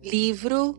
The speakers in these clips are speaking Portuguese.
Livro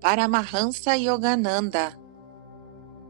Paramahansa Yogananda,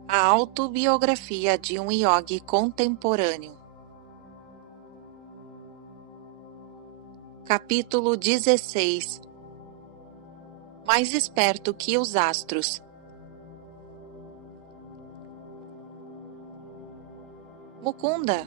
a autobiografia de um yogi contemporâneo. Capítulo 16. Mais esperto que os astros. Mukunda,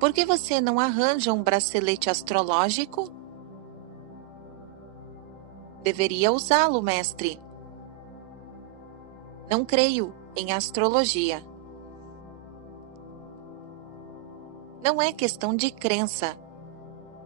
por que você não arranja um bracelete astrológico? Deveria usá-lo, mestre. Não creio em astrologia. Não é questão de crença.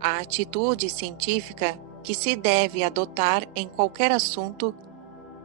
A atitude científica que se deve adotar em qualquer assunto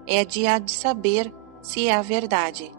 é a de saber se é a verdade.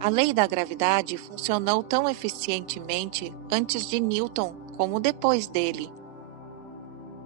A lei da gravidade funcionou tão eficientemente antes de Newton como depois dele.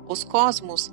Os cosmos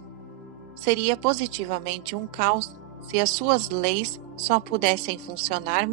seria positivamente um caos se as suas leis só pudessem funcionar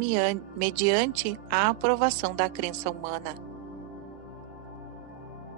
mediante a aprovação da crença humana.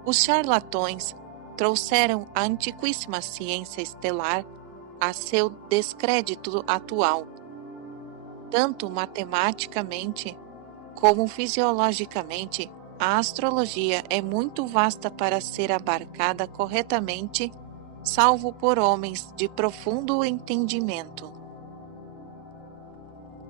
Os charlatões trouxeram a antiquíssima ciência estelar a seu descrédito atual, tanto matematicamente como fisiologicamente. A astrologia é muito vasta para ser abarcada corretamente, salvo por homens de profundo entendimento.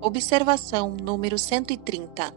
Observação número 130.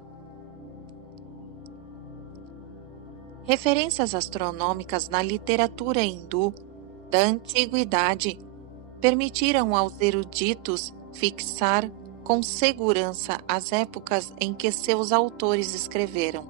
Referências astronômicas na literatura hindu da antiguidade permitiram aos eruditos fixar com segurança as épocas em que seus autores escreveram.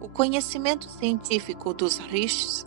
O conhecimento científico dos rishis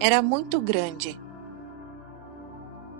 era muito grande.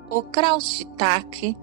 O Kraushitak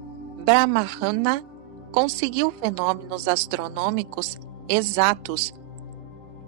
Brahmana conseguiu fenômenos astronômicos exatos,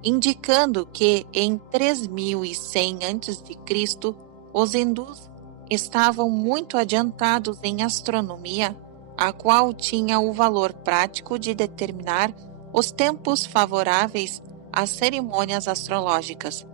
indicando que em 3100 a.C. os hindus estavam muito adiantados em astronomia, a qual tinha o valor prático de determinar os tempos favoráveis às cerimônias astrológicas.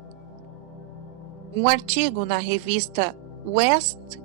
Um artigo na revista West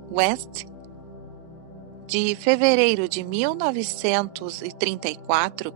de fevereiro de 1934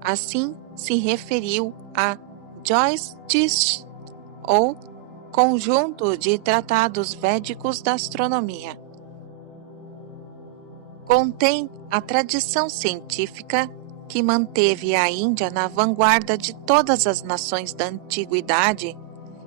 assim se referiu a Jyotish, ou conjunto de tratados védicos da astronomia. Contém a tradição científica que manteve a Índia na vanguarda de todas as nações da antiguidade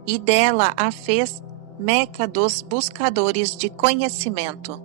e dela a fez Meca dos buscadores de conhecimento.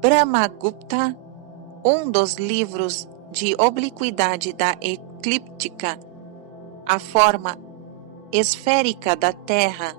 Brahmagupta, um dos livros de obliquidade da eclíptica, a forma esférica da Terra,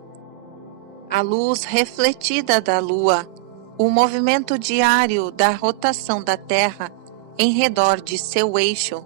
a luz refletida da Lua, o movimento diário da rotação da Terra em redor de seu eixo,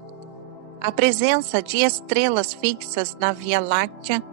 a presença de estrelas fixas na Via Láctea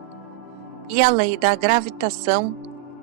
e a lei da gravitação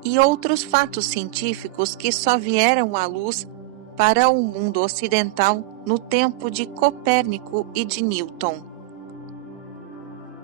e outros fatos científicos que só vieram à luz para o mundo ocidental no tempo de Copérnico e de Newton.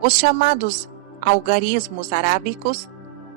Os chamados algarismos arábicos,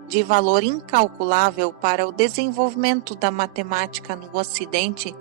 de valor incalculável para o desenvolvimento da matemática no Ocidente,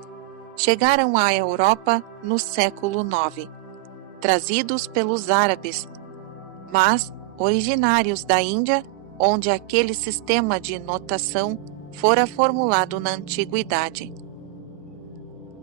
chegaram à Europa no século IX, trazidos pelos árabes, mas originários da Índia, onde aquele sistema de notação fora formulado na antiguidade.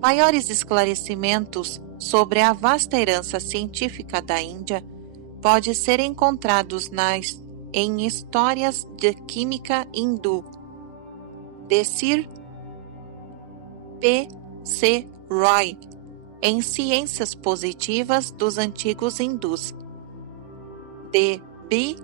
Maiores esclarecimentos sobre a vasta herança científica da Índia pode ser encontrados em Histórias de Química Hindu, de Sir P. C. Roy, em Ciências Positivas dos Antigos Hindus, de B.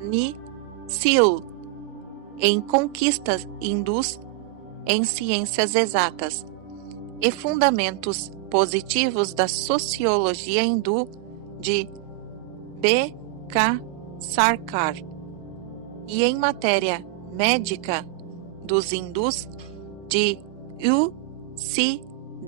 N. Seal, em Conquistas Hindus em Ciências Exatas, e Fundamentos Positivos da Sociologia Hindu, de B. K. Sarkar, e em Matéria Médica dos Hindus, de U. C.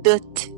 Dutt.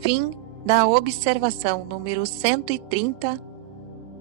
Fim da observação número 130.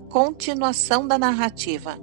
Continuação da narrativa.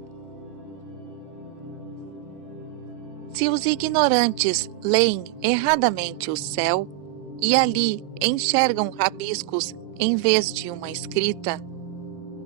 Se os ignorantes leem erradamente o céu e ali enxergam rabiscos em vez de uma escrita,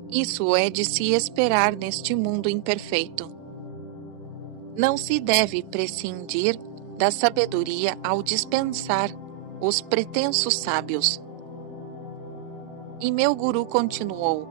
isso é de se esperar neste mundo imperfeito. Não se deve prescindir da sabedoria ao dispensar os pretensos sábios. E meu guru continuou: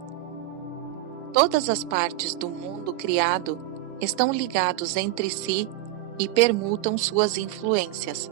todas as partes do mundo criado estão ligados entre si e permutam suas influências.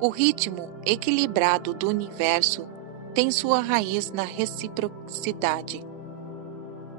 O ritmo equilibrado do universo tem sua raiz na reciprocidade.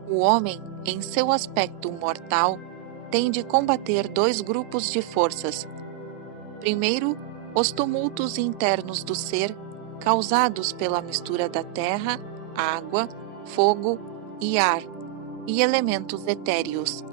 O homem, em seu aspecto mortal, tem de combater dois grupos de forças. Primeiro, os tumultos internos do ser, causados pela mistura da terra, água, fogo e ar, e elementos etéreos.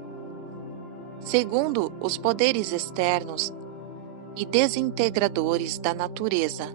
Segundo, os poderes externos e desintegradores da natureza.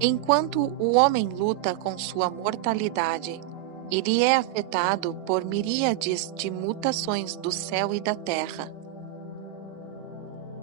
Enquanto o homem luta com sua mortalidade, ele é afetado por miríades de mutações do céu e da terra.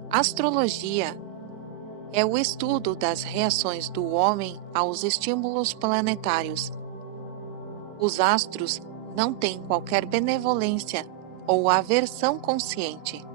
Astrologia é o estudo das reações do homem aos estímulos planetários. Os astros não têm qualquer benevolência ou aversão consciente.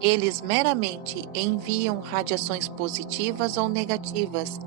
Eles meramente enviam radiações positivas ou negativas.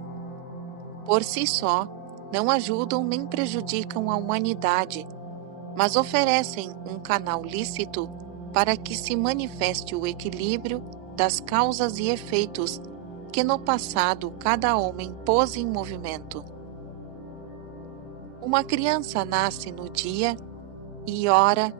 Por si só, não ajudam nem prejudicam a humanidade, mas oferecem um canal lícito para que se manifeste o equilíbrio das causas e efeitos que no passado cada homem pôs em movimento. Uma criança nasce no dia e hora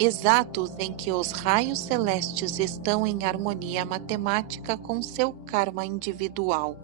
exatos em que os raios celestes estão em harmonia matemática com seu karma individual.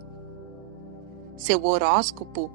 Seu horóscopo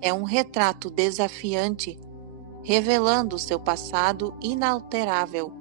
é um retrato desafiante, revelando seu passado inalterável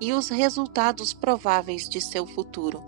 e os resultados prováveis de seu futuro.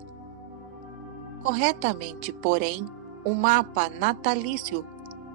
Corretamente, porém, o mapa natalício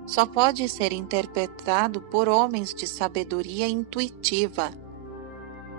só pode ser interpretado por homens de sabedoria intuitiva.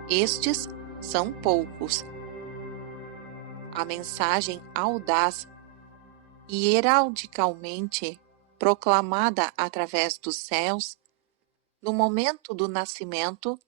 Estes são poucos. A mensagem audaz e heraldicalmente proclamada através dos céus, no momento do nascimento,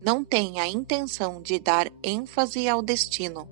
não tem a intenção de dar ênfase ao destino,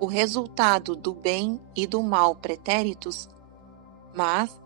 o resultado do bem e do mal pretéritos, mas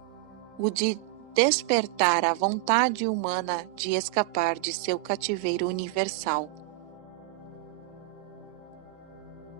o de despertar a vontade humana de escapar de seu cativeiro universal.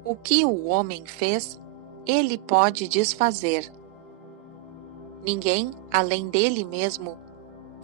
O que o homem fez, ele pode desfazer. Ninguém, além dele mesmo,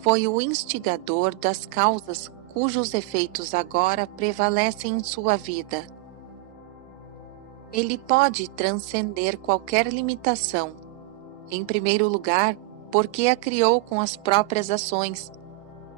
foi o instigador das causas cujos efeitos agora prevalecem em sua vida. Ele pode transcender qualquer limitação, em primeiro lugar, porque a criou com as próprias ações,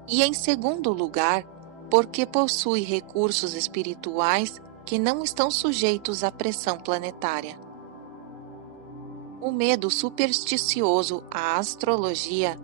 e em segundo lugar, porque possui recursos espirituais que não estão sujeitos à pressão planetária. O medo supersticioso à astrologia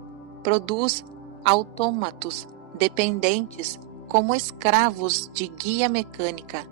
produz autômatos dependentes como escravos de guia mecânica.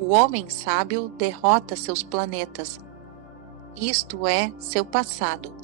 O homem sábio derrota seus planetas, isto é, seu passado,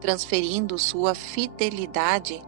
transferindo sua fidelidade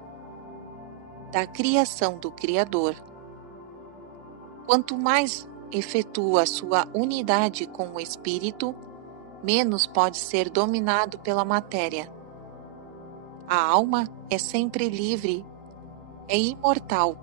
da criação do Criador. Quanto mais efetua sua unidade com o espírito, menos pode ser dominado pela matéria. A alma é sempre livre, é imortal,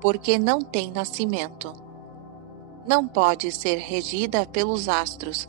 porque não tem nascimento. Não pode ser regida pelos astros.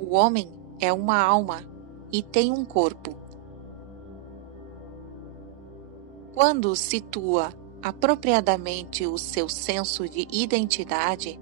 O homem é uma alma e tem um corpo. Quando situa apropriadamente o seu senso de identidade,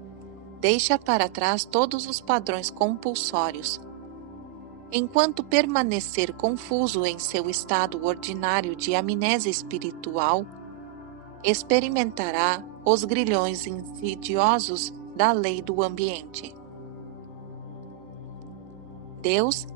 deixa para trás todos os padrões compulsórios. Enquanto permanecer confuso em seu estado ordinário de amnésia espiritual, experimentará os grilhões insidiosos da lei do ambiente. Deus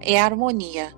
é harmonia.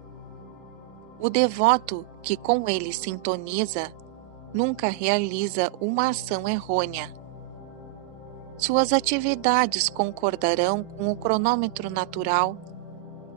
O devoto que com ele sintoniza nunca realiza uma ação errônea. Suas atividades concordarão com o cronômetro natural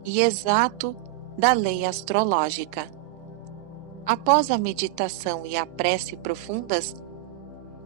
e exato da lei astrológica. Após a meditação e a prece profundas,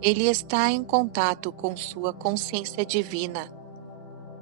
ele está em contato com sua consciência divina.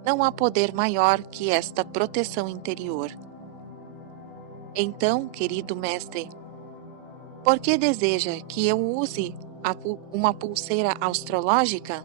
Não há poder maior que esta proteção interior. Então, querido mestre, por que deseja que eu use uma pulseira astrológica?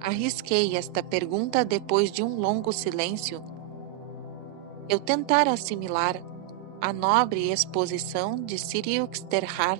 Arrisquei esta pergunta depois de um longo silêncio. Eu tentara assimilar a nobre exposição de Siri Uxterhar,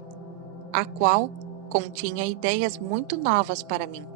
a qual continha ideias muito novas para mim.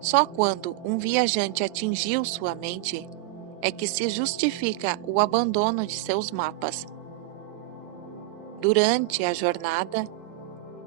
Só quando um viajante atingiu sua mente é que se justifica o abandono de seus mapas. Durante a jornada,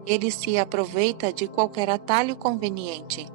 ele se aproveita de qualquer atalho conveniente.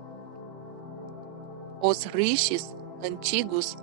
Os rishis antigos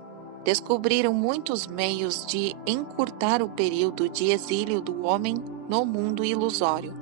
descobriram muitos meios de encurtar o período de exílio do homem no mundo ilusório.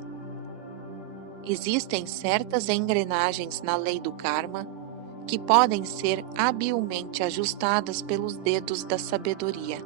Existem certas engrenagens na lei do karma que podem ser habilmente ajustadas pelos dedos da sabedoria.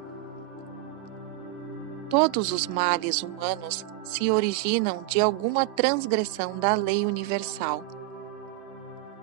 Todos os males humanos se originam de alguma transgressão da lei universal.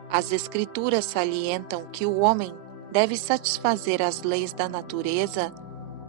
As Escrituras salientam que o homem deve satisfazer as leis da natureza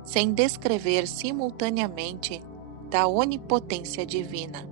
sem descrever simultaneamente da onipotência divina.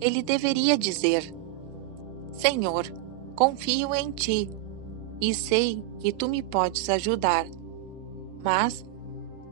Ele deveria dizer: Senhor, confio em ti e sei que tu me podes ajudar, mas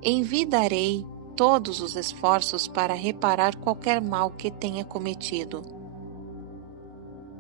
envidarei todos os esforços para reparar qualquer mal que tenha cometido.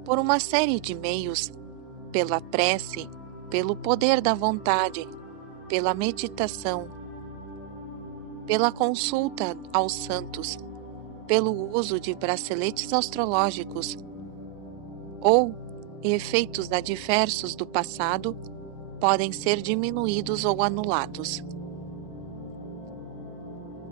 Por uma série de meios, pela prece, pelo poder da vontade, pela meditação, pela consulta aos santos, pelo uso de braceletes astrológicos ou efeitos adversos do passado, podem ser diminuídos ou anulados.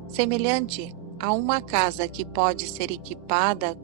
Semelhante a uma casa que pode ser equipada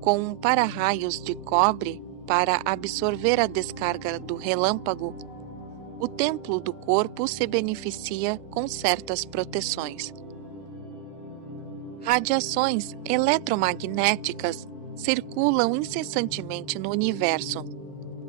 com um para-raios de cobre para absorver a descarga do relâmpago, o templo do corpo se beneficia com certas proteções. Radiações eletromagnéticas circulam incessantemente no universo,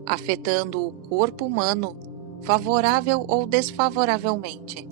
afetando o corpo humano favorável ou desfavoravelmente.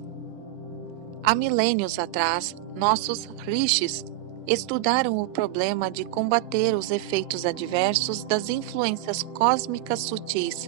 Há milênios atrás, nossos rishis estudaram o problema de combater os efeitos adversos das influências cósmicas sutis.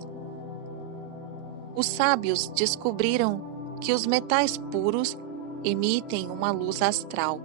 Os sábios descobriram que os metais puros emitem uma luz astral,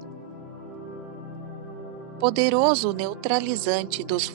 poderoso neutralizante dos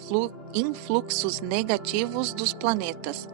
influxos negativos dos planetas.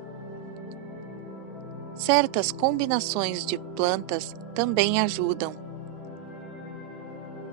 Certas combinações de plantas também ajudam.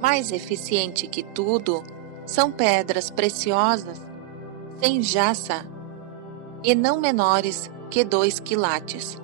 Mais eficiente que tudo são pedras preciosas sem jaça e não menores que 2 quilates.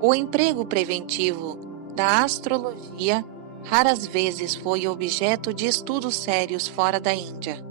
O emprego preventivo da astrologia raras vezes foi objeto de estudos sérios fora da Índia.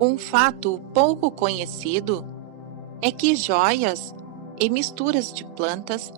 Um fato pouco conhecido é que joias e misturas de plantas,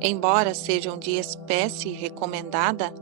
embora sejam de espécie recomendada,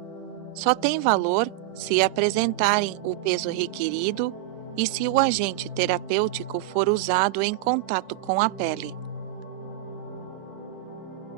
só têm valor se apresentarem o peso requerido e se o agente terapêutico for usado em contato com a pele.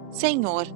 Senhor,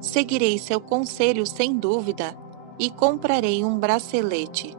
seguirei seu conselho sem dúvida e comprarei um bracelete.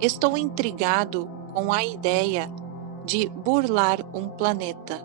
Estou intrigado com a ideia de burlar um planeta.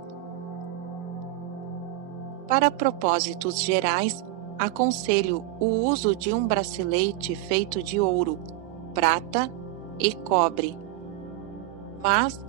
Para propósitos gerais, aconselho o uso de um bracelete feito de ouro, prata e cobre. Mas,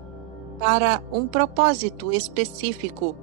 para um propósito específico,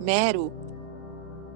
mero,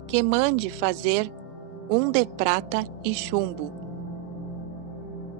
que mande fazer um de prata e chumbo.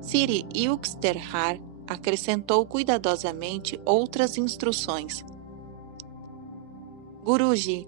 Siri Uxterhar acrescentou cuidadosamente outras instruções. Guruji,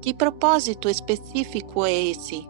Que propósito específico é esse?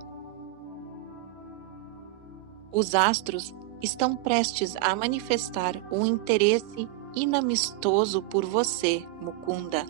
Os astros estão prestes a manifestar um interesse inamistoso por você, Mukunda.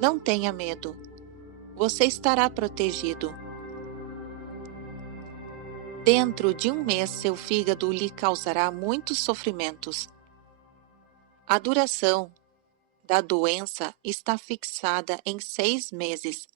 Não tenha medo. Você estará protegido. Dentro de um mês, seu fígado lhe causará muitos sofrimentos. A duração da doença está fixada em 6 meses,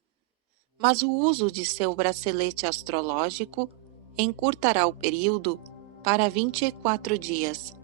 mas o uso de seu bracelete astrológico encurtará o período para 24 dias.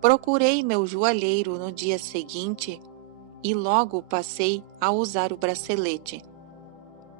Procurei meu joalheiro no dia seguinte e logo passei a usar o bracelete.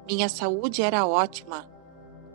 Minha saúde era ótima.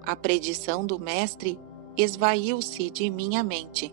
A predição do mestre esvaiu-se de minha mente.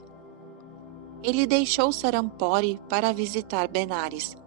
Ele deixou Sarampore para visitar Benares.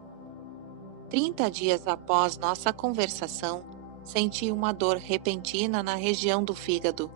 30 dias após nossa conversação, senti uma dor repentina na região do fígado.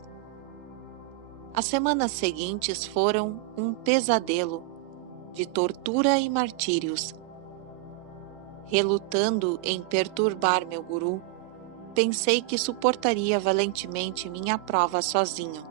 As semanas seguintes foram um pesadelo de tortura e martírios. Relutando em perturbar meu guru, pensei que suportaria valentemente minha prova sozinho.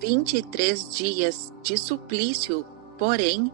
23 dias de suplício, porém,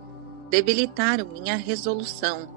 debilitaram minha resolução.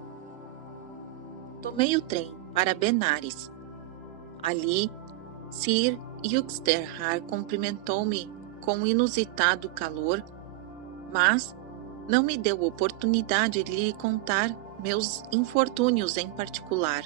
Tomei o trem para Benares. Ali, Sir Yuxterhar cumprimentou-me com um inusitado calor, mas não me deu oportunidade de lhe contar meus infortúnios em particular.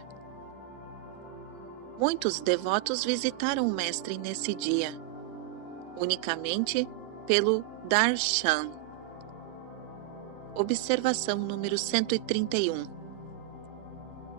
Muitos devotos visitaram o mestre nesse dia, unicamente pelo darshan. Observação número 131.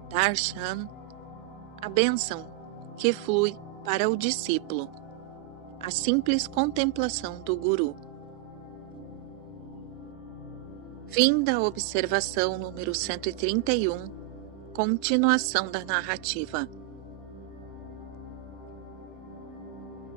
Darshan, a bênção que flui para o discípulo, a simples contemplação do guru. Fim da observação número 131, continuação da narrativa.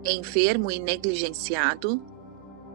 Enfermo e negligenciado,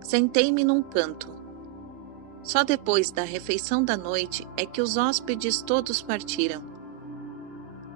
sentei-me num canto. Só depois da refeição da noite é que os hóspedes todos partiram.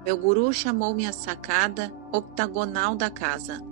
Meu guru chamou-me à sacada octagonal da casa.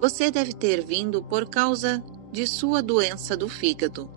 Você deve ter vindo por causa de sua doença do fígado.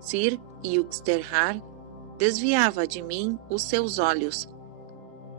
Sir Yuxterhar desviava de mim os seus olhos.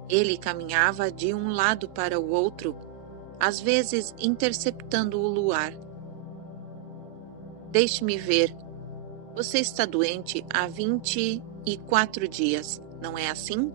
Ele caminhava de um lado para o outro, às vezes interceptando o luar. Deixe-me ver. Você está doente há 24 dias, não é assim?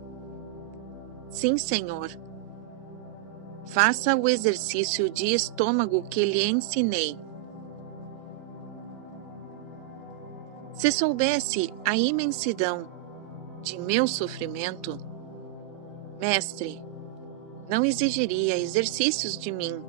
Sim, senhor. Faça o exercício de estômago que lhe ensinei. Se soubesse a imensidão de meu sofrimento, mestre, não exigiria exercícios de mim.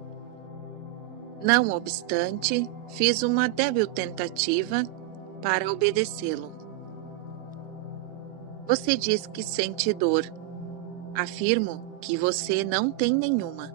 Não obstante, fiz uma débil tentativa para obedecê-lo. Você diz que sente dor. Afirmo que você não tem nenhuma.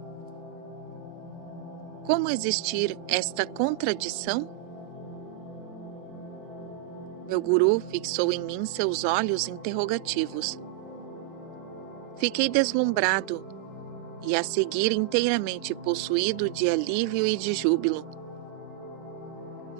Como existir esta contradição? Meu guru fixou em mim seus olhos interrogativos. Fiquei deslumbrado e a seguir inteiramente possuído de alívio e de júbilo.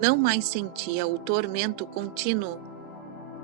Não mais sentia o tormento contínuo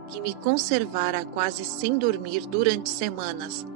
que me conservara quase sem dormir durante semanas.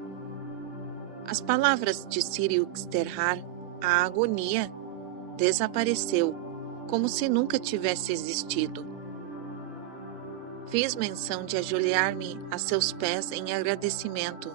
As palavras de Sir Yuxterhar, a agonia, desapareceu, como se nunca tivesse existido. Fiz menção de ajoelhar-me a seus pés em agradecimento,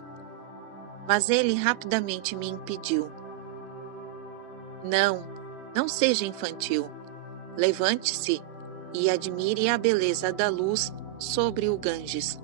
mas ele rapidamente me impediu. Não seja infantil. Levante-se e admire a beleza da luz sobre o Ganges.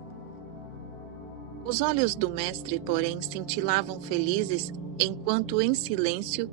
Os olhos do mestre, porém, cintilavam felizes enquanto, em silêncio,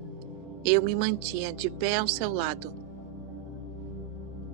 eu me mantinha de pé ao seu lado.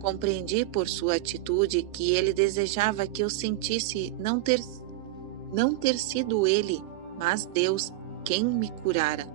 Compreendi por sua atitude que ele desejava que eu sentisse não ter sido ele, mas Deus, quem me curara.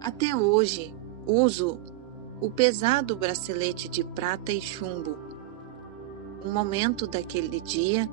Até hoje, uso o pesado bracelete de prata e chumbo. um momento daquele dia,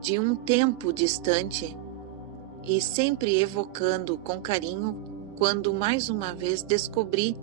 de um tempo distante, e sempre evocando com carinho quando mais uma vez descobri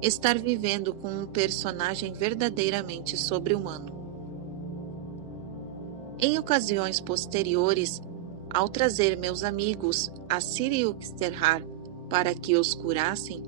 estar vivendo com um personagem verdadeiramente sobre-humano. Em ocasiões posteriores, ao trazer meus amigos a Sirius-Terrar para que os curassem,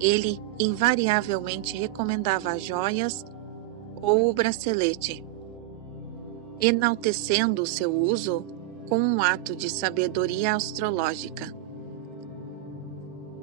ele invariavelmente recomendava as joias ou o bracelete, enaltecendo seu uso com um ato de sabedoria astrológica.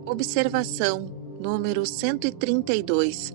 Observação número 132.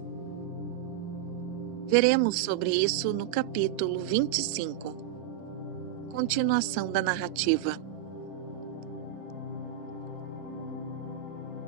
Veremos sobre isso no capítulo 25. Continuação da narrativa.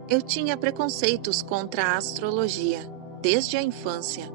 Eu tinha preconceitos contra a astrologia desde a infância,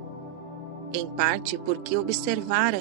em parte porque observara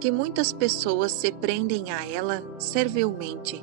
que muitas pessoas se prendem a ela servilmente,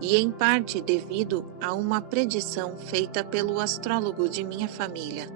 e em parte devido a uma predição feita pelo astrólogo de minha família.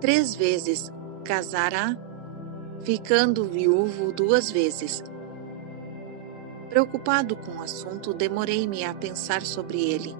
3 vezes casará, ficando viúvo 2 vezes. Preocupado com o assunto, demorei-me a pensar sobre ele,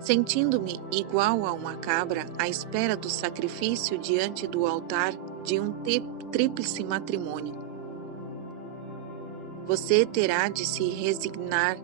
sentindo-me igual a uma cabra à espera do sacrifício diante do altar de um tríplice matrimônio. Você terá de se resignar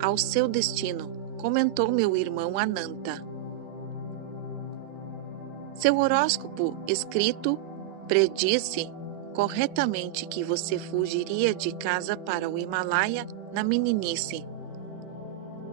ao seu destino, comentou meu irmão Ananta. Seu horóscopo escrito predisse corretamente que você fugiria de casa para o Himalaia na meninice,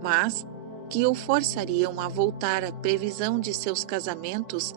mas que o forçariam a voltar à previsão de seus casamentos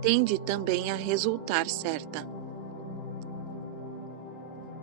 tende também a resultar certa.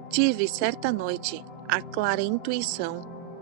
Tive certa noite a clara intuição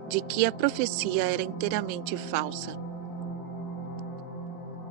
de que a profecia era inteiramente falsa.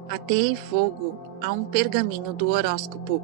Atei fogo a um pergaminho do horóscopo,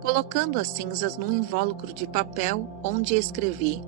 colocando as cinzas num invólucro de papel onde escrevi: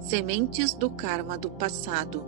sementes do karma do passado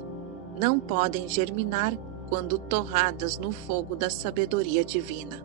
não podem germinar quando torradas no fogo da sabedoria divina.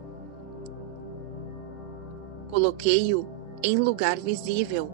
Coloquei-o em lugar visível.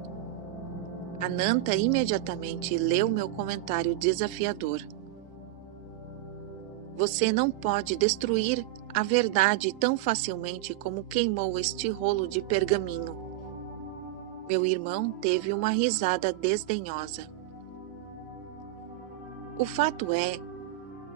Ananta imediatamente leu meu comentário desafiador. Você não pode destruir a verdade tão facilmente como queimou este rolo de pergaminho. Meu irmão teve uma risada desdenhosa. O fato é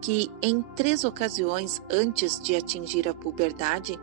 que, em 3 ocasiões antes de atingir a puberdade,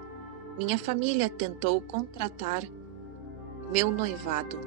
minha família tentou contratar meu noivado.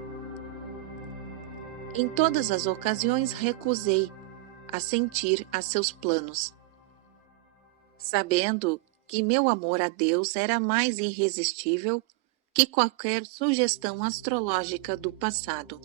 Em todas as ocasiões recusei assentir a seus planos, sabendo que meu amor a Deus era mais irresistível que qualquer sugestão astrológica do passado.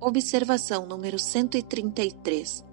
Observação número 133.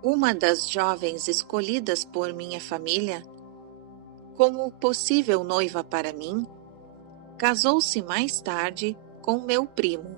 Uma das jovens escolhidas por minha família como possível noiva para mim, casou-se mais tarde com meu primo,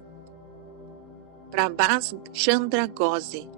Prabhas Chandra Ghosh,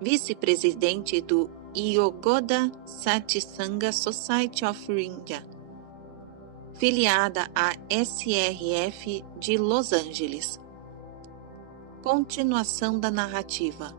vice-presidente do Yogoda Satsanga Society of India, filiada à SRF de Los Angeles. Continuação da narrativa.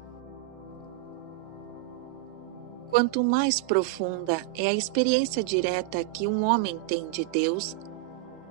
Quanto mais profunda é a experiência direta que um homem tem de Deus,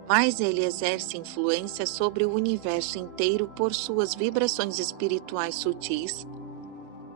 mais ele exerce influência sobre o universo inteiro por suas vibrações espirituais sutis,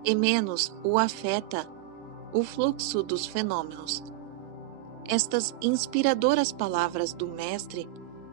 e menos o afeta o fluxo dos fenômenos. Estas inspiradoras palavras do mestre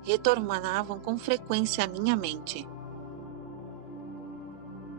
retornavam com frequência à minha mente.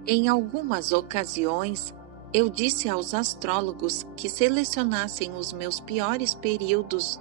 Em algumas ocasiões, eu disse aos astrólogos que selecionassem os meus piores períodos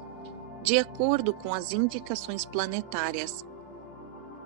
de acordo com as indicações planetárias,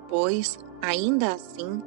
pois, ainda assim,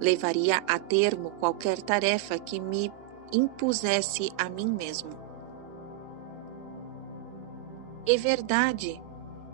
levaria a termo qualquer tarefa que me impusesse a mim mesmo. É verdade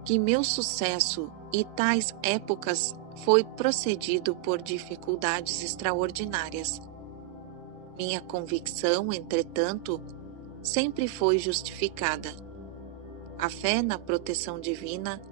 que meu sucesso e tais épocas foi procedido por dificuldades extraordinárias. Minha convicção, entretanto, sempre foi justificada. a fé na proteção divina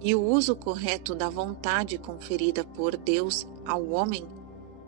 e o uso correto da vontade conferida por Deus ao homem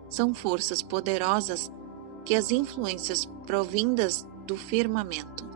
são forças poderosas que as influências provindas do firmamento.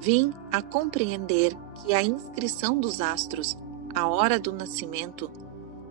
Vim a compreender que a inscrição dos astros à hora do nascimento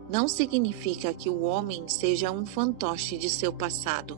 não significa que o homem seja um fantoche de seu passado.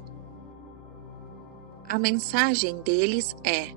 A mensagem deles é,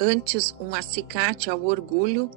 antes um acicate ao orgulho,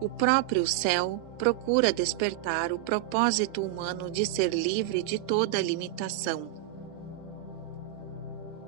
o próprio céu procura despertar o propósito humano de ser livre de toda limitação.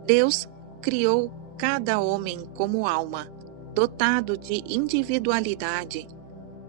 Deus criou cada homem como alma, dotado de individualidade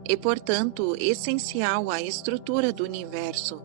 e, portanto, essencial à estrutura do universo,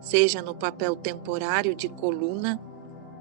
seja no papel temporário de coluna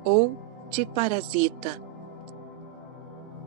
ou de parasita.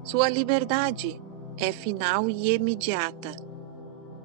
Sua liberdade é final e imediata,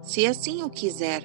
se assim o quiser.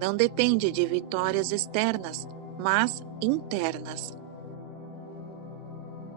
Não depende de vitórias externas, mas internas.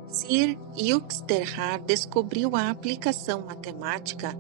Sir Yuxterhar descobriu a aplicação matemática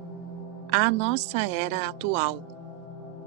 à nossa era atual,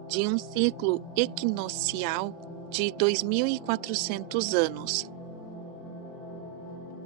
de um ciclo equinocial de 2.400 anos.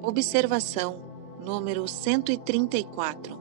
Observação número 134.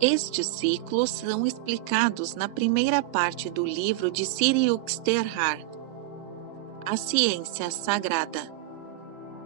Estes ciclos são explicados na primeira parte do livro de Sir Yuxterhar, A Ciência Sagrada,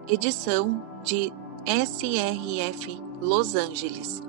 edição de SRF Los Angeles.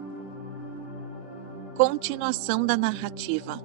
Continuação da narrativa.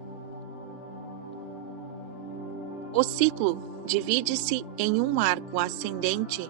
O ciclo divide-se em um arco ascendente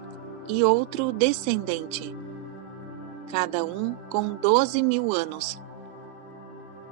e outro descendente, cada um com 12.000 anos.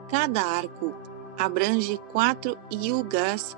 Cada arco abrange 4 yugas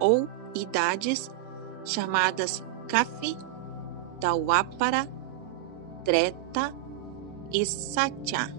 ou idades chamadas Kafi, Dwapara, Treta e Satya.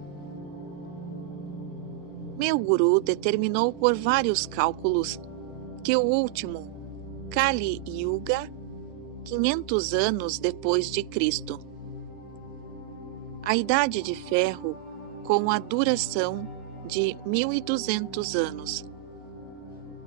Meu guru determinou por vários cálculos que o último, Kali Yuga, 500 anos depois de Cristo. A Idade de Ferro, com a duração de 1.200 anos.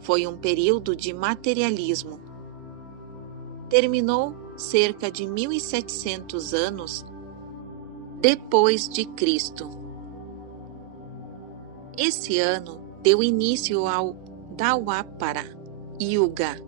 Foi um período de materialismo. Terminou cerca de 1.700 anos depois de Cristo. Esse ano deu início ao Dwapara Yuga,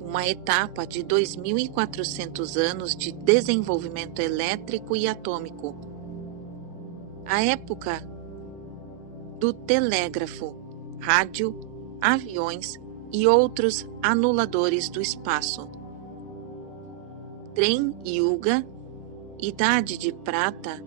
uma etapa de 2.400 anos de desenvolvimento elétrico e atômico. A época do telégrafo, rádio, aviões e outros anuladores do espaço. Trem Yuga, Idade de Prata,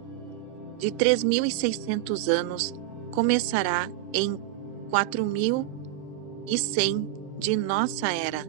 de 3.600 anos, começará em 4.100 de nossa era.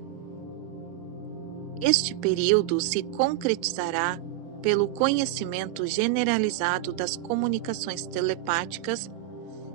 Este período se concretizará pelo conhecimento generalizado das comunicações telepáticas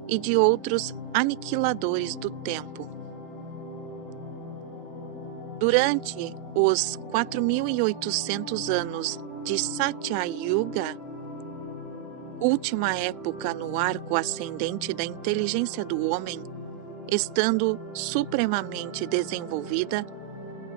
e de outros aniquiladores do tempo. Durante os 4.800 anos de Satya Yuga, última época no arco ascendente da inteligência do homem, estando supremamente desenvolvida,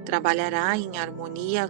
trabalhará em harmonia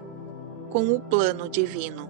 com o plano divino.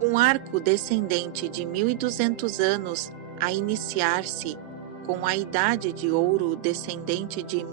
Um arco descendente de 1.200 anos a iniciar-se com a Idade de Ouro descendente de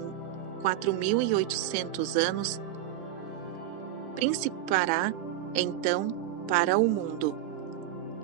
4.800 anos, principiará então para o mundo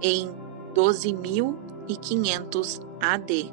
em 12.500 AD.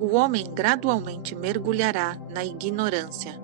O homem gradualmente mergulhará na ignorância.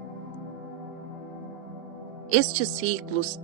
Estes ciclos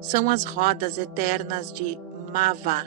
são as rodas eternas de Mava,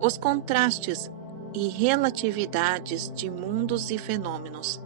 os contrastes e relatividades de mundos e fenômenos.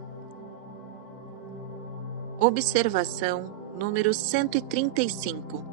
Observação número 135.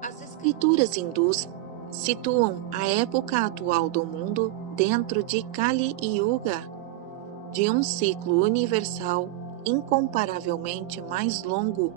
As escrituras hindus situam a época atual do mundo dentro de Kali Yuga, de um ciclo universal incomparavelmente mais longo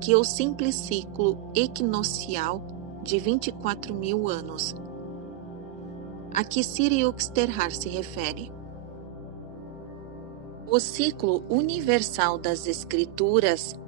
que o simples ciclo equinocial de 24.000 anos, a que Sir Yuxterhar se refere. O ciclo universal das Escrituras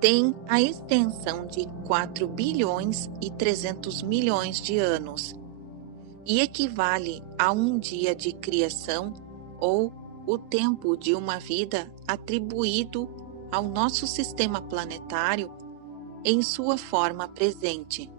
tem a extensão de 4 bilhões e 300 milhões de anos e equivale a um dia de criação ou o tempo de uma vida atribuído ao nosso sistema planetário em sua forma presente.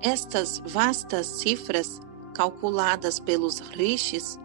Estas vastas cifras, calculadas pelos rishis,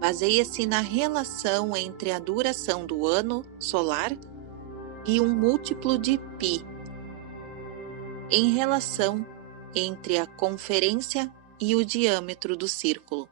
baseia-se na relação entre a duração do ano solar e um múltiplo de π, em relação entre a conferência e o diâmetro do círculo.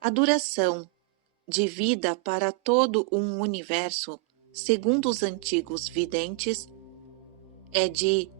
A duração de vida para todo um universo, segundo os antigos videntes, é de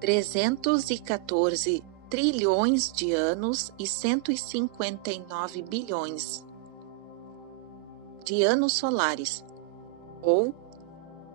314 trilhões de anos e 159 bilhões de anos solares, ou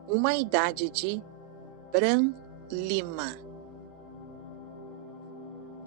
uma idade de Brahma.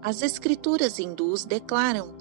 As escrituras hindus declaram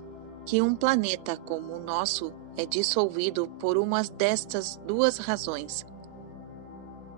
que um planeta como o nosso é dissolvido por uma destas duas razões.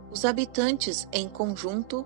Os habitantes em conjunto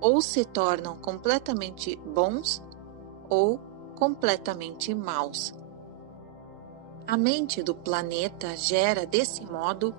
ou se tornam completamente bons ou completamente maus. A mente do planeta gera, desse modo,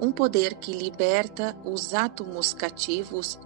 um poder que liberta os átomos cativos,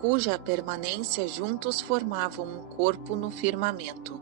cuja permanência juntos formavam um corpo no firmamento.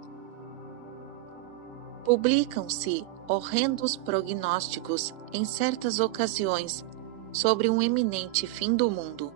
Publicam-se horrendos prognósticos em certas ocasiões sobre um eminente fim do mundo.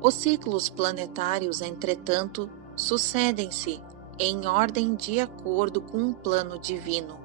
Os ciclos planetários, entretanto, sucedem-se em ordem de acordo com um plano divino.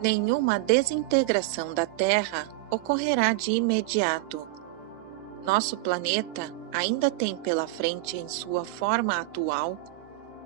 Nenhuma desintegração da Terra ocorrerá de imediato. Nosso planeta ainda tem pela frente, em sua forma atual,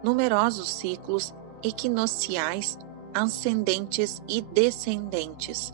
numerosos ciclos equinociais, ascendentes e descendentes.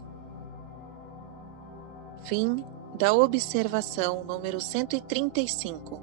Fim da observação número 135.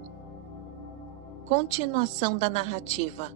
Continuação da narrativa.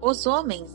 Os homens,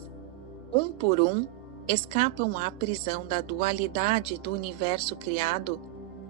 um por um, escapam à prisão da dualidade do universo criado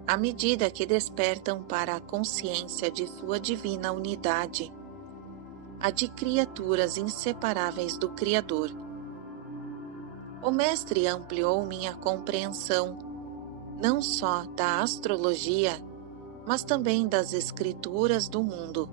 à medida que despertam para a consciência de sua divina unidade, a de criaturas inseparáveis do Criador. O mestre ampliou minha compreensão, não só da astrologia, mas também das escrituras do mundo.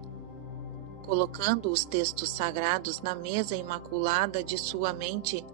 Colocando os textos sagrados na mesa imaculada de sua mente,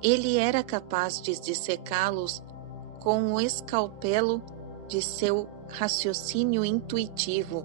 ele era capaz de dissecá-los com o escalpelo de seu raciocínio intuitivo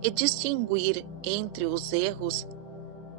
e distinguir entre os erros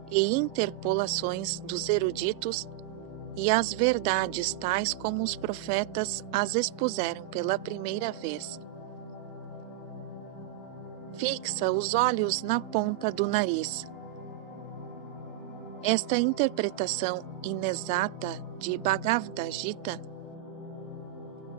e interpolações dos eruditos e as verdades tais como os profetas as expuseram pela primeira vez. Fixa os olhos na ponta do nariz. Esta interpretação inexata de Bhagavad Gita,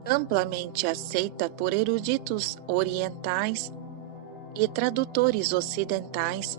amplamente aceita por eruditos orientais e tradutores ocidentais,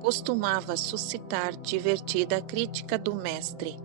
costumava suscitar divertida crítica do mestre.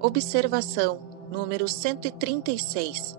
Observação número 136.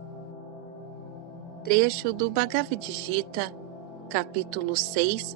Trecho do Bhagavad Gita, capítulo 6,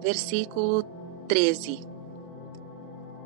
versículo 13.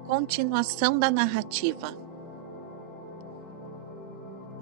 Continuação da narrativa.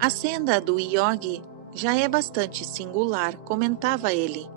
A senda do yogi já é bastante singular, comentava ele.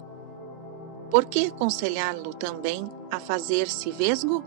Por que aconselhá-lo também a fazer-se vesgo?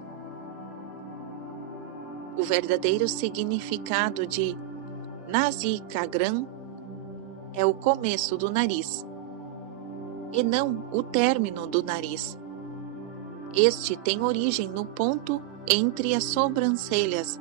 O verdadeiro significado de Nasikagram é o começo do nariz, e não o término do nariz. Este tem origem no ponto entre as sobrancelhas,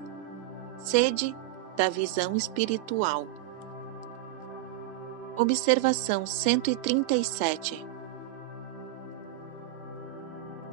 sede da visão espiritual. Observação 137.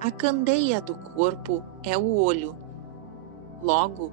A candeia do corpo é o olho. Logo,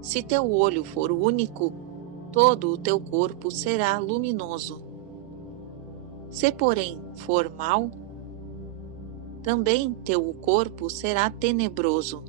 se teu olho for único, todo o teu corpo será luminoso. Se, porém, for mau, também teu corpo será tenebroso.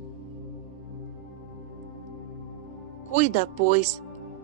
Cuida, pois,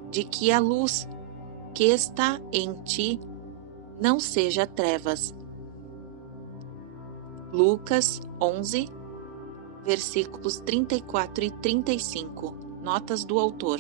de que a luz que está em ti não seja trevas. Lucas 11, versículos 34 e 35, notas do autor.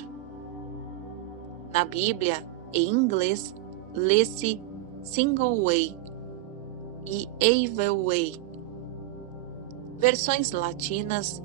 Na Bíblia, em inglês, lê-se Single Way e Evil Way. Versões latinas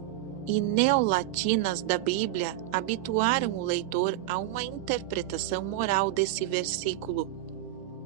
e neolatinas da Bíblia habituaram o leitor a uma interpretação moral desse versículo,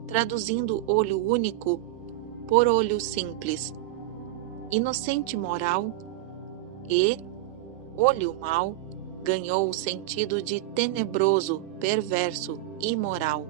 traduzindo olho único por olho simples, inocente moral, e olho mau ganhou o sentido de tenebroso, perverso, imoral.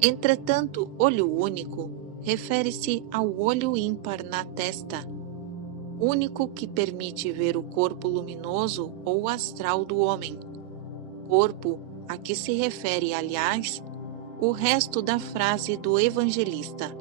Entretanto, olho único refere-se ao olho ímpar na testa, único que permite ver o corpo luminoso ou astral do homem, corpo a que se refere, aliás, o resto da frase do evangelista.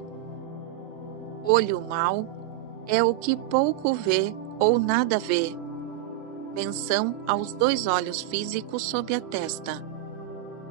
Olho mau é o que pouco vê ou nada vê, menção aos dois olhos físicos sob a testa,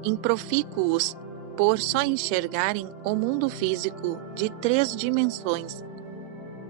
improfícuos por só enxergarem o mundo físico de 3 dimensões,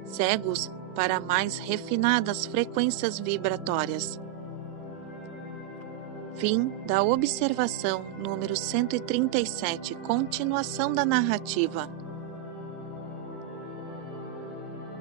cegos para mais refinadas frequências vibratórias. Fim da observação número 137, continuação da narrativa.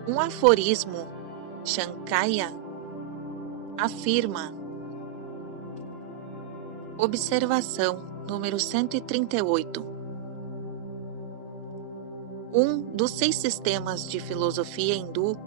Um aforismo Shankaya afirma. Observação número 138. Um dos 6 sistemas de filosofia hindu,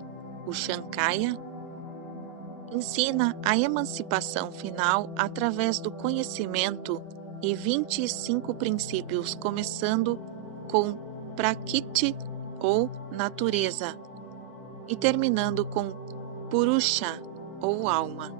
o Shankaya, ensina a emancipação final através do conhecimento e 25 princípios, começando com Prakriti, ou natureza, e terminando com Purusha, ou alma.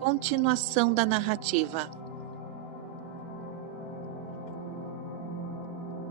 Continuação da narrativa.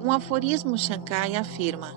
Um aforismo Shankaya afirma: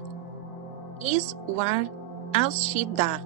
Iswar Ashida.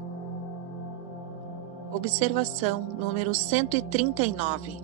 Observação número 139.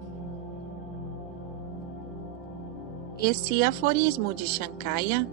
Esse aforismo de Shankaya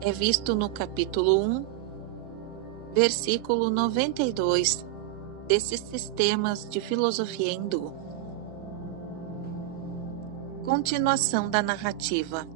é visto no capítulo 1, versículo 92 desses sistemas de filosofia hindu. Continuação da narrativa.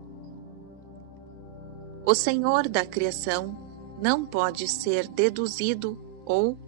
O Senhor da criação não pode ser deduzido ou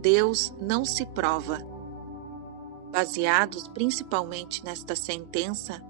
Deus não se prova. Baseados principalmente nesta sentença,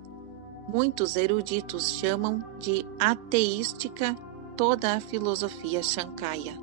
muitos eruditos chamam de ateística toda a filosofia Shankaya.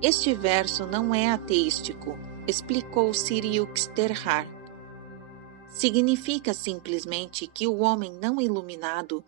Este verso não é ateístico, explicou Sri Yukteswar. Significa simplesmente que o homem não iluminado,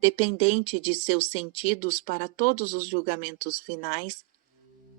dependente de seus sentidos para todos os julgamentos finais,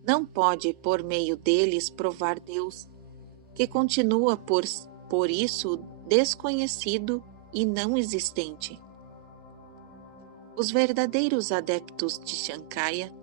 não pode, por meio deles, provar Deus, que continua por isso desconhecido e não existente. Os verdadeiros adeptos de Shankaya,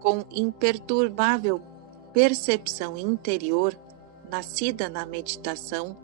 com imperturbável percepção interior, nascida na meditação,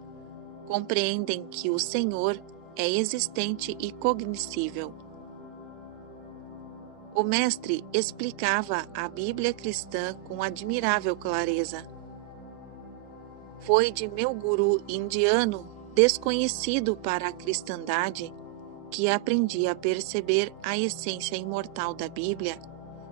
compreendem que o Senhor é existente e cognoscível. O mestre explicava a Bíblia cristã com admirável clareza. Foi de meu guru indiano, desconhecido para a cristandade, que aprendi a perceber a essência imortal da Bíblia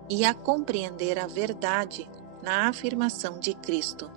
e a compreender a verdade na afirmação de Cristo.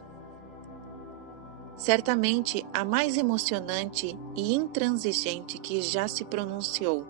Certamente a mais emocionante e intransigente que já se pronunciou.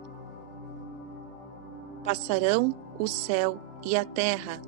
Passarão o céu e a terra,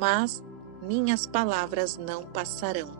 mas minhas palavras não passarão.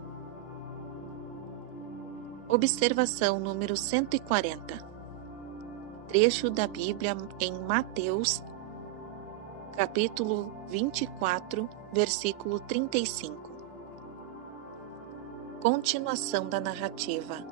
Observação número 140. trecho da Bíblia em Mateus, capítulo 24, versículo 35. Continuação da narrativa.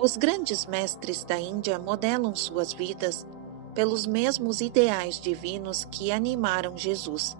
Os grandes mestres da Índia modelam suas vidas pelos mesmos ideais divinos que animaram Jesus.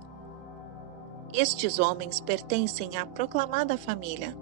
Estes homens pertencem à proclamada família.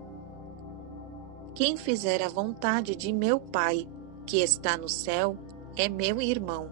Quem fizer a vontade de meu Pai, que está no céu, é meu irmão,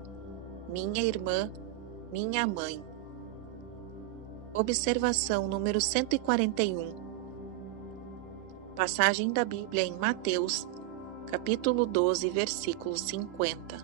minha irmã, minha mãe. Observação número 141. Passagem da Bíblia em Mateus, capítulo 12, versículo 50.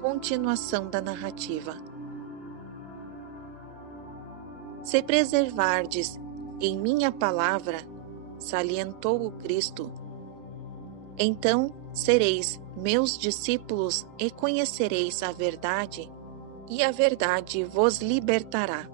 Continuação da narrativa. Se preservardes em minha palavra, salientou o Cristo, então sereis meus discípulos e conhecereis a verdade, e a verdade vos libertará.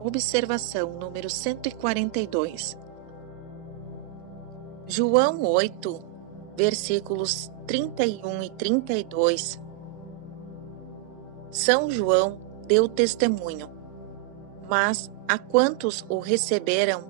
Observação número 142. João 8, versículos 31 e 32. São João deu testemunho, mas a quantos o receberam,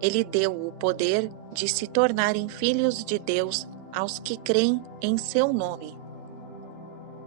ele deu o poder de se tornarem filhos de Deus aos que creem em seu nome,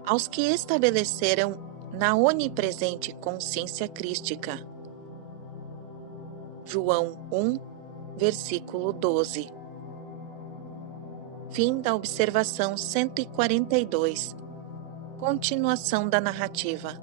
aos que estabeleceram na onipresente consciência crística. João 1, versículo 12. Fim da observação 142. Continuação da narrativa.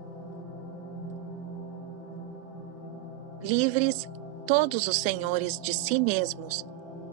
Livres todos os senhores de si mesmos,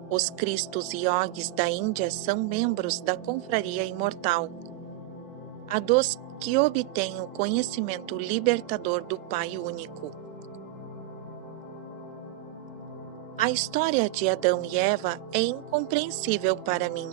os Cristos e Yogues da Índia são membros da confraria imortal, a dos que obtêm o conhecimento libertador do Pai único. A história de Adão e Eva é incompreensível para mim.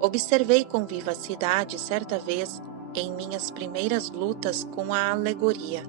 Observei com vivacidade certa vez em minhas primeiras lutas com a alegoria.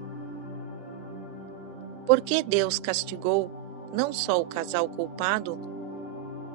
Por que Deus castigou não só o casal culpado,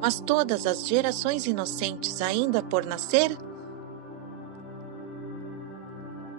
mas todas as gerações inocentes ainda por nascer?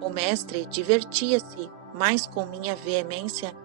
O mestre divertia-se mais com minha veemência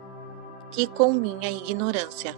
que com minha ignorância.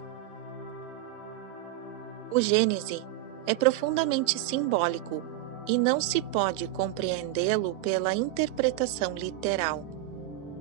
O Gênese é profundamente simbólico e não se pode compreendê-lo pela interpretação literal,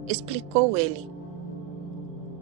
explicou ele.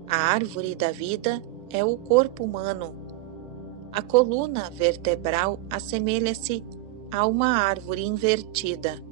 A árvore da vida é o corpo humano. A coluna vertebral assemelha-se a uma árvore invertida,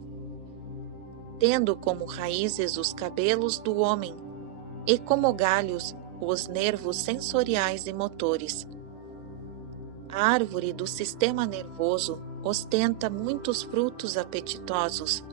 tendo como raízes os cabelos do homem e como galhos os nervos sensoriais e motores. A árvore do sistema nervoso ostenta muitos frutos apetitosos.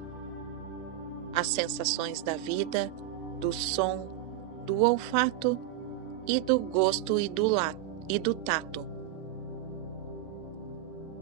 As sensações da vida, do som, do olfato e do gosto e do tato.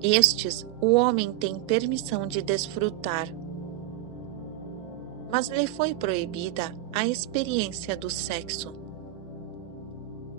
Estes o homem tem permissão de desfrutar, mas lhe foi proibida a experiência do sexo.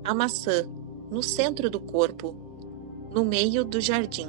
A maçã, no centro do corpo, no meio do jardim.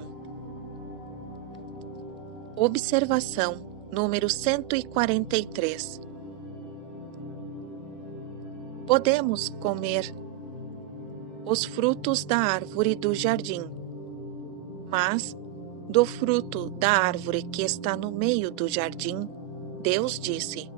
Observação número 143. Podemos comer os frutos da árvore do jardim, mas do fruto da árvore que está no meio do jardim, Deus disse: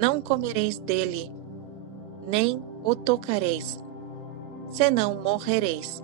não comereis dele, nem o tocareis, senão morrereis.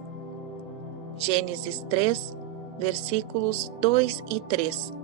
Gênesis 3, versículos 2 e 3.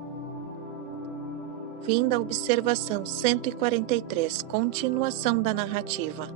Fim da observação 143. Continuação da narrativa.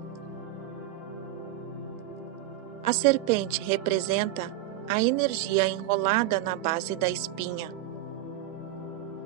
A serpente representa a energia enrolada na base da espinha,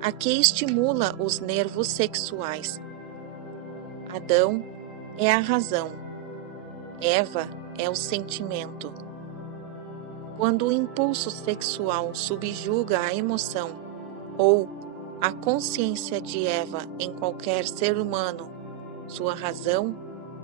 a que estimula os nervos sexuais. Adão é a razão, Eva é o sentimento. Quando o impulso sexual subjuga a emoção ou a consciência de Eva em qualquer ser humano, sua razão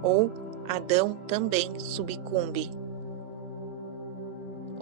ou Adão também sucumbe.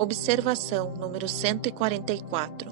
Observação número 144.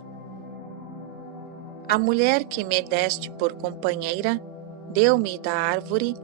A mulher que me deste por companheira deu-me da árvore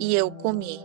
e eu comi.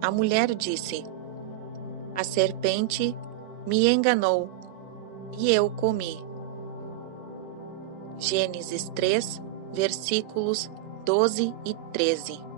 A mulher disse: a serpente me enganou e eu comi. Gênesis 3, versículos 12 e 13.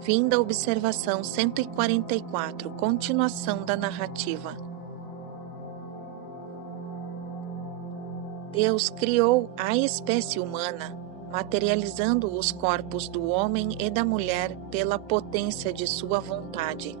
Fim da observação 144, continuação da narrativa. Deus criou a espécie humana, materializando os corpos do homem e da mulher pela potência de sua vontade.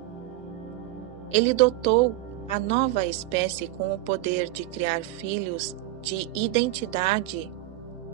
Ele dotou a nova espécie com o poder de criar filhos de identidade,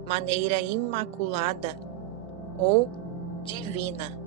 maneira imaculada ou divina.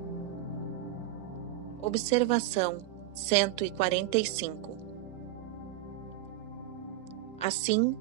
Observação 145. Assim,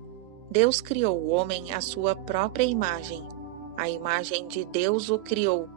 Deus criou o homem à sua própria imagem. A imagem de Deus o criou.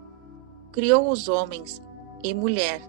Criou os homens e mulher.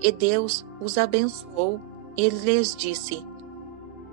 E Deus os abençoou e lhes disse: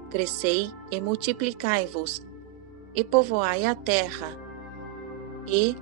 crescei e multiplicai-vos, e povoai a terra, e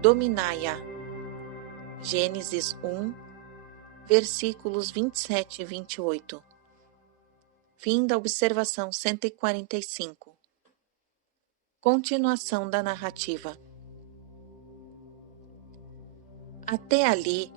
dominai-a. Gênesis 1, versículos 27 e 28. Fim da observação 145. Continuação da narrativa. Até ali,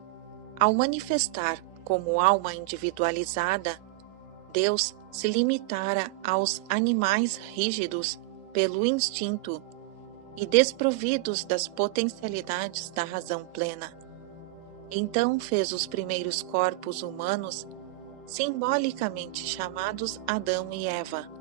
ao manifestar como alma individualizada, Deus se limitara aos animais rígidos pelo instinto e desprovidos das potencialidades da razão plena. Então fez os primeiros corpos humanos, simbolicamente chamados Adão e Eva.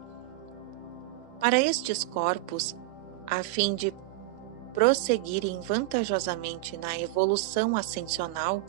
Para estes corpos, a fim de prosseguirem vantajosamente na evolução ascensional,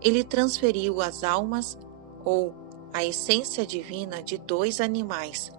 ele transferiu as almas ou a essência divina de 2 animais.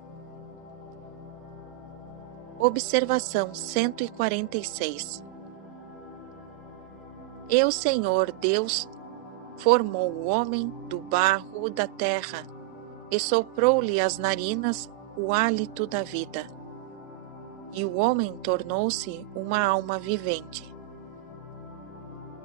Observação 146. E o Senhor Deus formou o homem do barro da terra e soprou-lhe às narinas o hálito da vida. E o homem tornou-se uma alma vivente.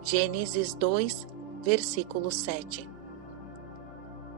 Gênesis 2, versículo 7.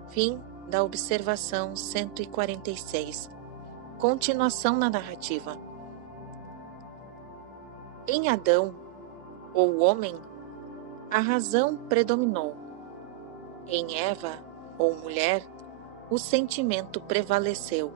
Fim da observação 146. Continuação na narrativa. Em Adão, ou homem, a razão predominou. Em Eva, ou mulher, o sentimento prevaleceu.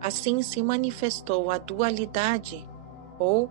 Assim se manifestou a dualidade, ou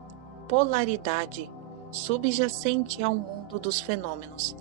polaridade, subjacente ao mundo dos fenômenos.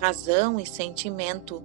Razão e sentimento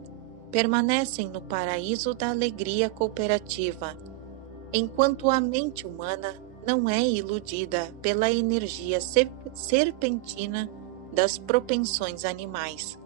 permanecem no paraíso da alegria cooperativa, enquanto a mente humana não é iludida pela energia serpentina das propensões animais.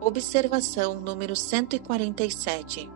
Observação número 147.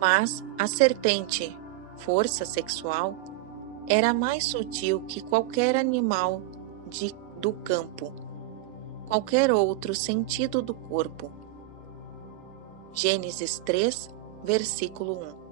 Mas a serpente, força sexual, era mais sutil que qualquer animal do campo, qualquer outro sentido do corpo. Gênesis 3, versículo 1.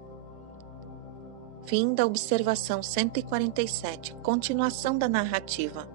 Fim da observação 147. Continuação da narrativa.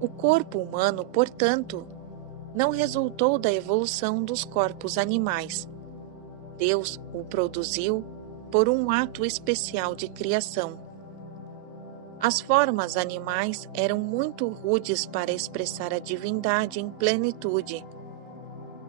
O corpo humano, portanto, não resultou da evolução dos corpos animais. Deus o produziu por um ato especial de criação. As formas animais eram muito rudes para expressar a divindade em plenitude,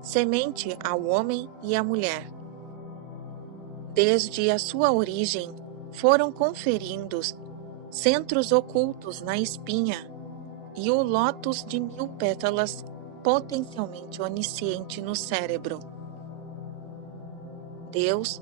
semente ao homem e à mulher. Desde a sua origem, foram conferindo centros ocultos na espinha e o lótus de 1000 pétalas potencialmente onisciente no cérebro. Deus,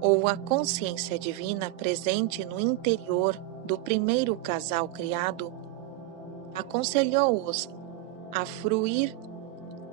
ou a consciência divina presente no interior do primeiro casal criado, aconselhou-os a fruir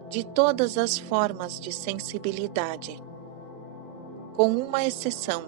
de todas as formas de sensibilidade, com uma exceção,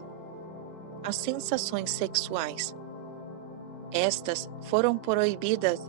as sensações sexuais. Estas foram proibidas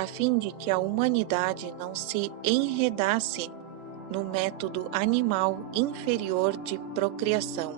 a fim de que a humanidade não se enredasse no método animal inferior de procriação.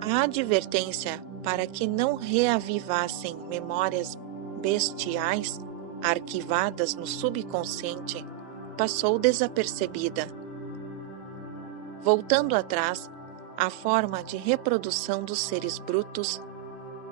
A advertência para que não reavivassem memórias bestiais arquivadas no subconsciente passou desapercebida. Voltando atrás, a forma de reprodução dos seres brutos,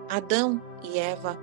Adão e Eva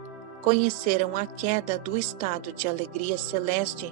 conheceram a queda do estado de alegria celeste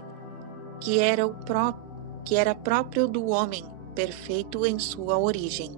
que era próprio do homem perfeito em sua origem.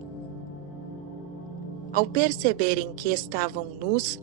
Ao perceberem que estavam nus,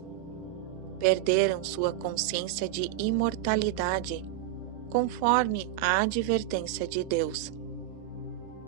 perderam sua consciência de imortalidade, conforme a advertência de Deus.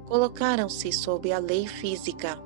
Colocaram-se sob a lei física,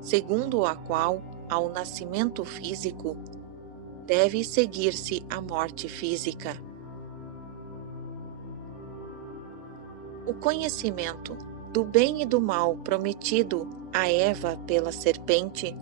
segundo a qual, ao nascimento físico, deve seguir-se a morte física. O conhecimento do bem e do mal prometido a Eva pela serpente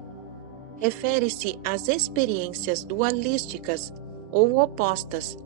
refere-se às experiências dualísticas ou opostas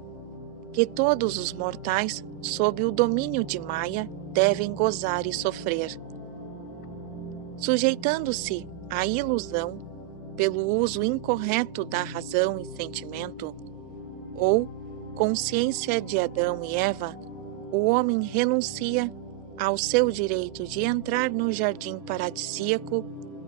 que todos os mortais, sob o domínio de Maya, devem gozar e sofrer. Sujeitando-se à ilusão pelo uso incorreto da razão e sentimento, ou consciência de Adão e Eva, o homem renuncia ao seu direito de entrar no jardim paradisíaco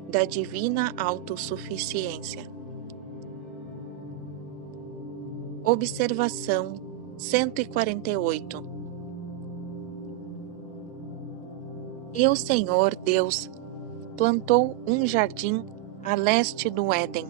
da divina autossuficiência. Observação 148. E o Senhor Deus plantou um jardim a leste do Éden,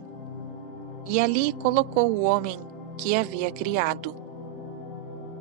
e ali colocou o homem que havia criado.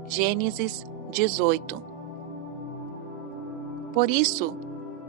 Gênesis 18. Por isso,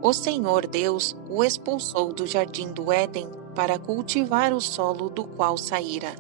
o Senhor Deus o expulsou do jardim do Éden para cultivar o solo do qual saíra.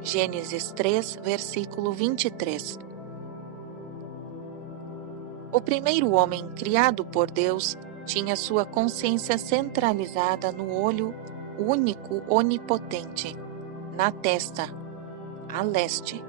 Gênesis 3, versículo 23. O primeiro homem criado por Deus tinha sua consciência centralizada no olho único onipotente, na testa, a leste.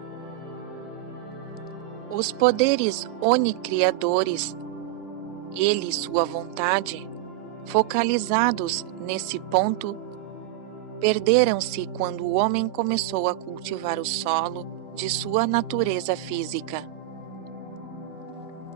Os poderes onicriadores, ele e sua vontade, focalizados nesse ponto, perderam-se quando o homem começou a cultivar o solo de sua natureza física.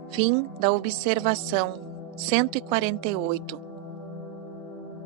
Fim da observação 148.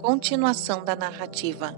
Continuação da narrativa.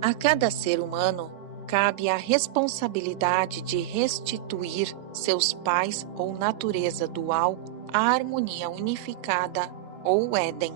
A cada ser humano cabe a responsabilidade de restituir seus pais ou natureza dual à harmonia unificada ou Éden.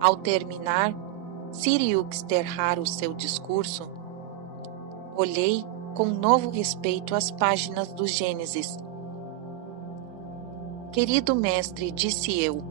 Ao terminar, Siri Yuxterhar o seu discurso, olhei com novo respeito as páginas do Gênesis. Querido mestre, disse eu,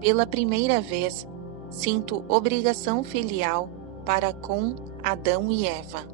pela primeira vez sinto obrigação filial para com Adão e Eva.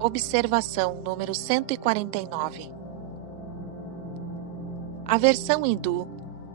Observação número 149. A versão hindu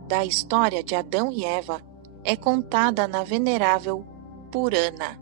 da história de Adão e Eva é contada na venerável Purana,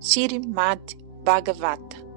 Srimad Bhagavata.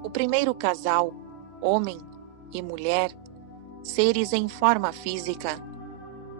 O primeiro casal, homem e mulher, seres em forma física,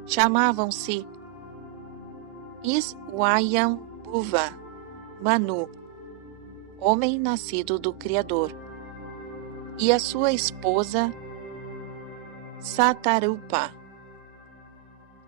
chamavam-se Iswayambhuva Manu, homem nascido do Criador, e a sua esposa Satarupa,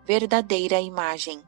verdadeira imagem.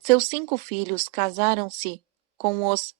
Seus 5 filhos casaram-se com os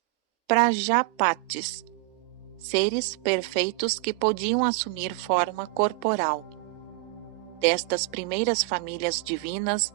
Prajapatis, seres perfeitos que podiam assumir forma corporal. Destas primeiras famílias divinas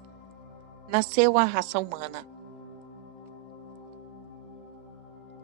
nasceu a raça humana.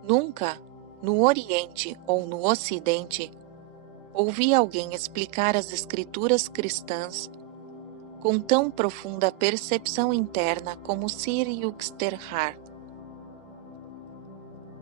Nunca, no Oriente ou no Ocidente, ouvi alguém explicar as escrituras cristãs com tão profunda percepção interna como Siri Yuxterhar.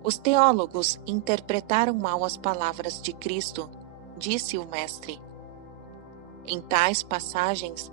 Os teólogos interpretaram mal as palavras de Cristo, disse o mestre. Em tais passagens,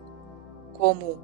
como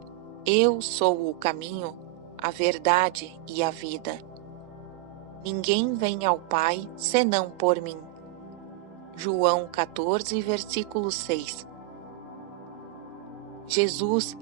eu sou o caminho, a verdade e a vida. Ninguém vem ao Pai senão por mim. João 14, versículo 6. Jesus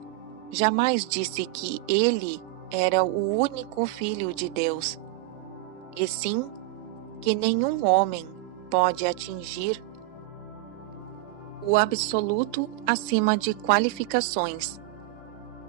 jamais disse que ele era o único Filho de Deus, e sim que nenhum homem pode atingir o absoluto acima de qualificações.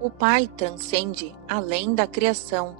O Pai transcende além da criação.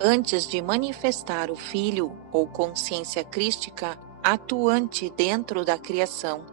Antes de manifestar o Filho ou consciência crística atuante dentro da criação.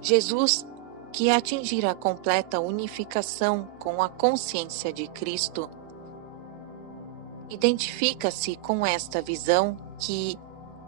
Jesus, que atingir a completa unificação com a consciência de Cristo, identifica-se com esta visão que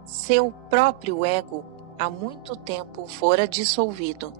seu próprio ego há muito tempo fora dissolvido.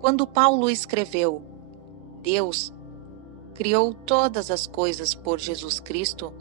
Quando Paulo escreveu: Deus criou todas as coisas por Jesus Cristo,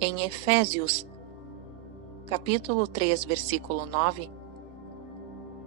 em Efésios, capítulo 3, versículo 9,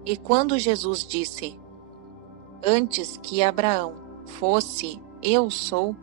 e quando Jesus disse: Antes que Abraão fosse, eu sou,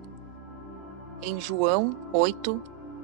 em João 8,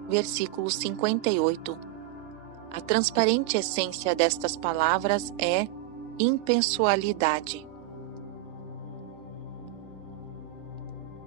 versículo 58, a transparente essência destas palavras é impessoalidade.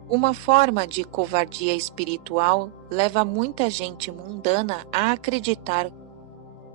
Uma forma de covardia espiritual leva muita gente mundana a acreditar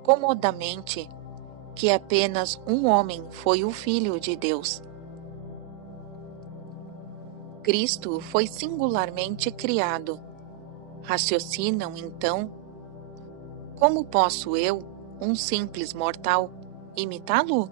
comodamente que apenas um homem foi o Filho de Deus. Cristo foi singularmente criado. Raciocinam, então, como posso eu, um simples mortal, imitá-lo?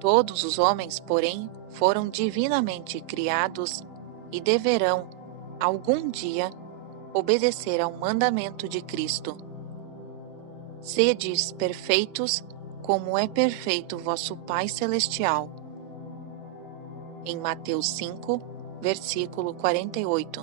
Todos os homens, porém, foram divinamente criados e deverão, algum dia, obedecer ao mandamento de Cristo. Sedes perfeitos, como é perfeito vosso Pai Celestial. Em Mateus 5, versículo 48.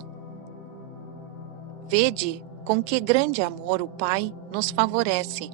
Vede com que grande amor o Pai nos favorece,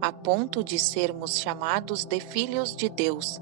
a ponto de sermos chamados de filhos de Deus.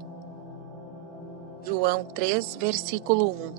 João 3, versículo 1.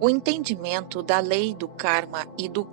O entendimento da lei do karma e do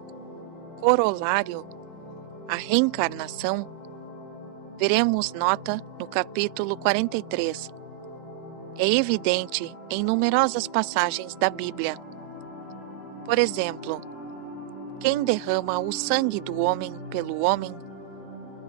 corolário, a reencarnação, veremos nota no capítulo 43. É evidente em numerosas passagens da Bíblia. Por exemplo, quem derrama o sangue do homem pelo homem,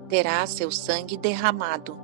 terá seu sangue derramado.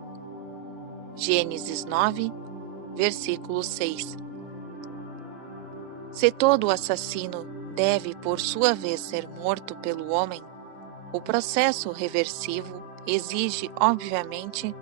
Gênesis 9, versículo 6. Se todo assassino deve, por sua vez, ser morto pelo homem, o processo reversivo exige, obviamente,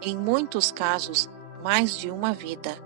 em muitos casos, mais de uma vida.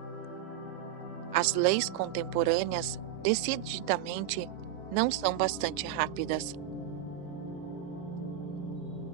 As leis contemporâneas, decididamente, não são bastante rápidas.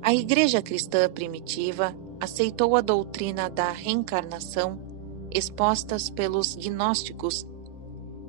A Igreja cristã primitiva aceitou a doutrina da reencarnação expostas pelos gnósticos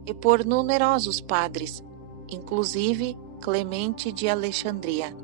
e por numerosos padres, inclusive Clemente de Alexandria,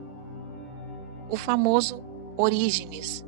o famoso Orígenes,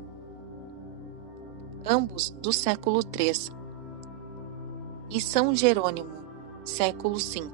ambos do século III, e São Jerônimo, século V.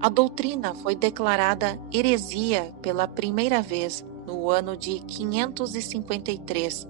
A doutrina foi declarada heresia pela primeira vez no ano de 553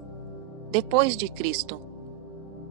depois de Cristo,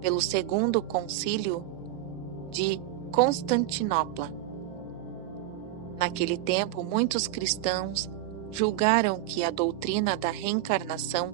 pelo Segundo Concílio de Constantinopla. Naquele tempo, muitos cristãos julgaram que a doutrina da reencarnação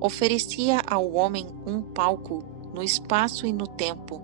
oferecia ao homem um palco no espaço e no tempo,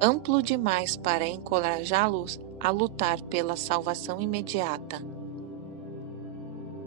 amplo demais para encorajá-los a lutar pela salvação imediata.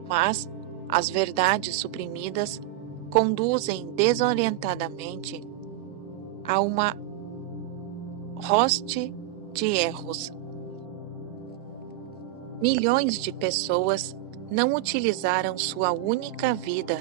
Mas as verdades suprimidas conduzem desorientadamente a uma hoste de erros. Milhões de pessoas não utilizaram sua única vida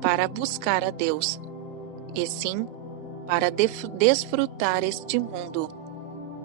para buscar a Deus, e sim para desfrutar este mundo,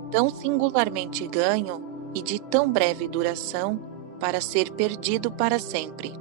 tão singularmente ganho e de tão breve duração para ser perdido para sempre.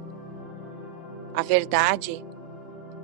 A verdade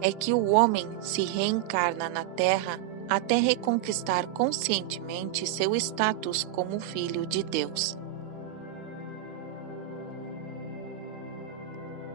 é que o homem se reencarna na Terra até reconquistar conscientemente seu status como filho de Deus.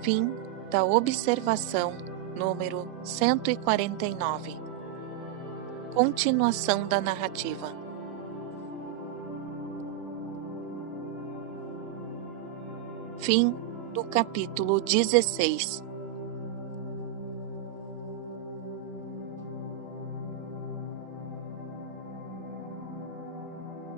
Fim da observação número 149. Continuação da narrativa. Fim do capítulo 16.